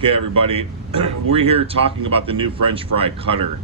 Okay, everybody, we're here talking about the new French fry cutter,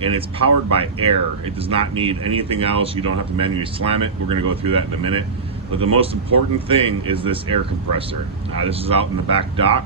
and it's powered by air. It does not need anything else. You don't have to manually slam it. We're going to go through that in a minute. But the most important thing is this air compressor. This is out in the back dock,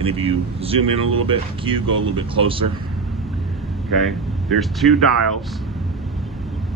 and if you zoom in a little bit, Q, go a little bit closer. Okay, there's two dials,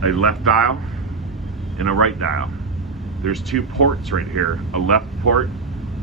a left dial and a right dial. There's two ports right here, a left port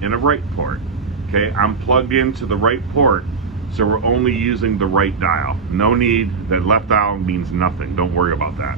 and a right port. Okay, I'm plugged into the right port, so we're only using the right dial. No need, that left dial means nothing. Don't worry about that.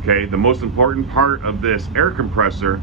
Okay, the most important part of this air compressor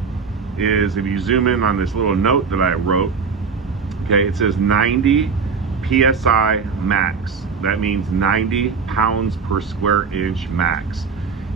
is, if you zoom in on this little note that I wrote, okay, it says 90 PSI max. That means 90 pounds per square inch max.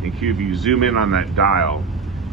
And Q, if you zoom in on that dial,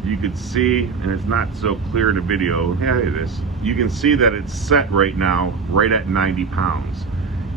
you could see, and it's not so clear in the video, yeah, it is. You can see that it's set right now, right at 90 pounds.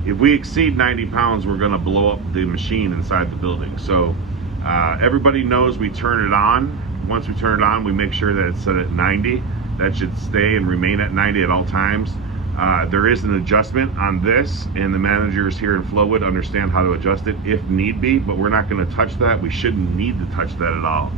If we exceed 90 pounds, we're gonna blow up the machine inside the building. So everybody knows we turn it on. Once we turn it on, we make sure that it's set at 90. That should stay and remain at 90 at all times. There is an adjustment on this, and the managers here in Flowwood understand how to adjust it if need be, but we're not gonna touch that. We shouldn't need to touch that at all.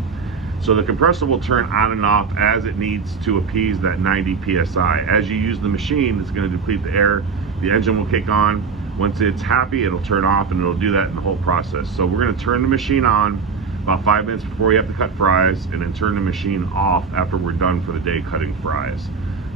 So the compressor will turn on and off as it needs to appease that 90 PSI. As you use the machine, it's going to deplete the air. The engine will kick on. Once it's happy, it'll turn off, and it'll do that in the whole process. So we're going to turn the machine on about 5 minutes before we have to cut fries, and then turn the machine off after we're done for the day cutting fries.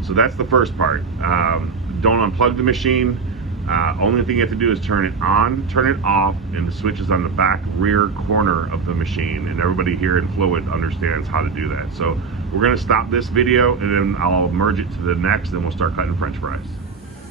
So that's the first part. Don't unplug the machine. Only thing you have to do is turn it on, turn it off, and the switch is on the back rear corner of the machine, and everybody here in Flowwood understands how to do that. So we're going to stop this video, and then I'll merge it to the next, and we'll start cutting French fries.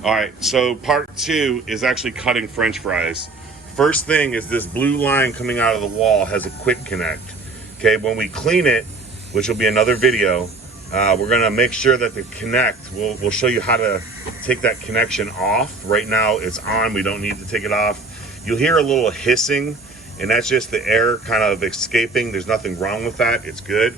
All right, so part two is actually cutting French fries. First thing is this blue line coming out of the wall has a quick connect. Okay, when we clean it, which will be another video, we're gonna make sure that the connect, we'll show you how to take that connection off. Right now it's on, we don't need to take it off. You'll hear a little hissing, and that's just the air kind of escaping. There's nothing wrong with that, it's good.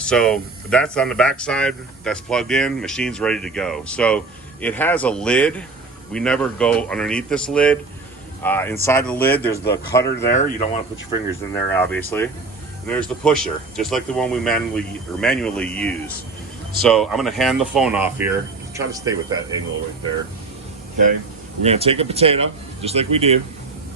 So that's on the back side, that's plugged in, machine's ready to go. So it has a lid. We never go underneath this lid. Inside the lid, there's the cutter there. You don't want to put your fingers in there, obviously. And there's the pusher, just like the one we manually use. So I'm gonna hand the phone off here. Try to stay with that angle right there. Okay, we're gonna take a potato, just like we do.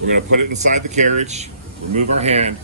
We're gonna put it inside the carriage, remove our hand,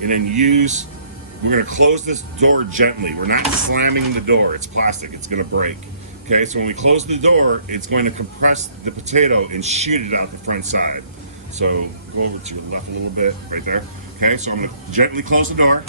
and then we're gonna close this door gently. We're not slamming the door, it's plastic, it's gonna break. Okay, so when we close the door, it's going to compress the potato and shoot it out the front side. So go over to your left a little bit, right there. Okay, so I'm going to gently close the door.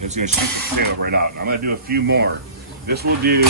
It's going to shoot the potato right out. I'm going to do a few more. This will do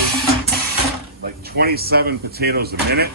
like 27 potatoes a minute.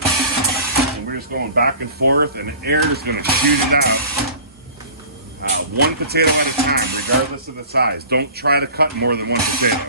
And we're just going back and forth, and the air is going to shoot it out. One potato at a time, regardless of the size. Don't try to cut more than one potato.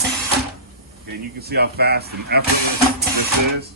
Okay, and you can see how fast and effortless this is.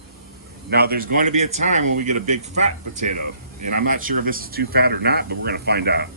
Now, there's going to be a time when we get a big fat potato. And I'm not sure if this is too fat or not, but we're going to find out.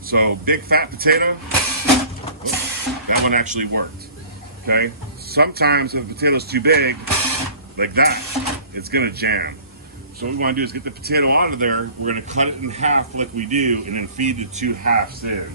So big fat potato, that one actually worked. Okay, sometimes if the potato's too big, like that, it's gonna jam. So what we want to do is get the potato out of there. We're gonna cut it in half like we do, and then feed the two halves in.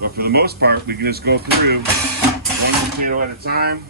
But for the most part, we can just go through one potato at a time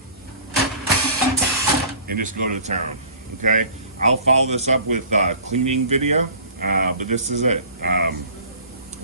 and just go to town. Okay, I'll follow this up with a cleaning video, but this is it.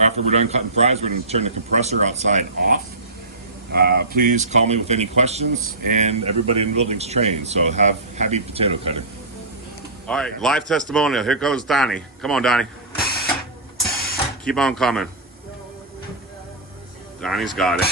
After we're done cutting fries, we're going to turn the compressor outside off. Please call me with any questions, and everybody in the building's trained, so have happy potato cutting. All right, live testimonial. Here goes Donnie. Come on, Donnie. Keep on coming. Donnie's got it.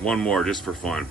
One more just for fun.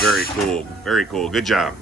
Very cool. Very cool. Good job.